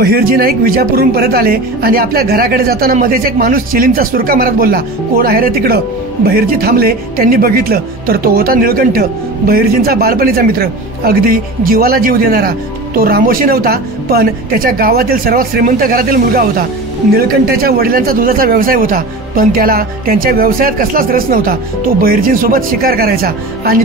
बहिर्जी नाईक विजापूरहून परत आले आणि आपल्या घराकडे जाताना मध्येच एक माणूस चिलींचा सुरका मारत बोलला, कोण आहे रे तिकडं? बहिर्जी थांबले. त्यांनी बघितलं तर तो होता निळकंठ, बहिर्जींचा बालपणीचा मित्र, अगदी जीवाला जीव देणारा. तो रामोशी नव्हता, पण त्याच्या गावातील सर्वात श्रीमंत घरातील मुलगा होता. निळकंठाच्या वडिलांचा दुधाचा व्यवसाय होता, पण त्याला त्यांच्या व्यवसायात कसलाच रस नव्हता. तो बहिर्जींसोबत शिकार करायचा आणि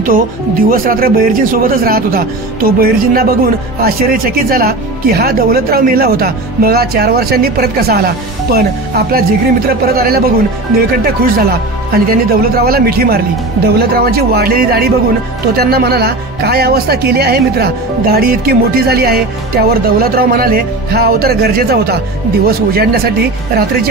तो दिवस रात्र बहिर्जींसोबतच राहत होता. तो बहिर्जींना बघून आश्चर्यचकित झाला की हा दौलतराव मेला होता, मग हा 4 वर्षांनी परत कसा आला? पण आपला जिगरी मित्र परत आलेला बघून निळकंठ खुश झाला आणि त्यांनी दौलतरावाला मिठी मारली. दौलतरावांची वाढलेली दाढी बघून तो त्यांना म्हणाला, काय अवस्था केली आहे मित्रा, दाढी इतकी मोठी झाली आहे. त्यावर दौलतराव म्हणाले, हा अवतार गरजेचा होता, दिवस उजाडण्यासाठी रात्रीची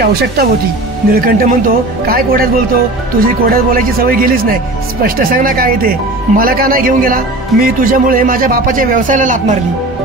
आवश्यकता होती. निळकंठ म्हणतो, काय कोड्यात बोलतो, तुझी कोड्यात बोलायची सवय गेलीच नाही, स्पष्ट सांग ना काय ते. मला का नाही घेऊन गेला? मी तुझ्यामुळे माझ्या बापाच्या व्यवसायाला लाथ मारली.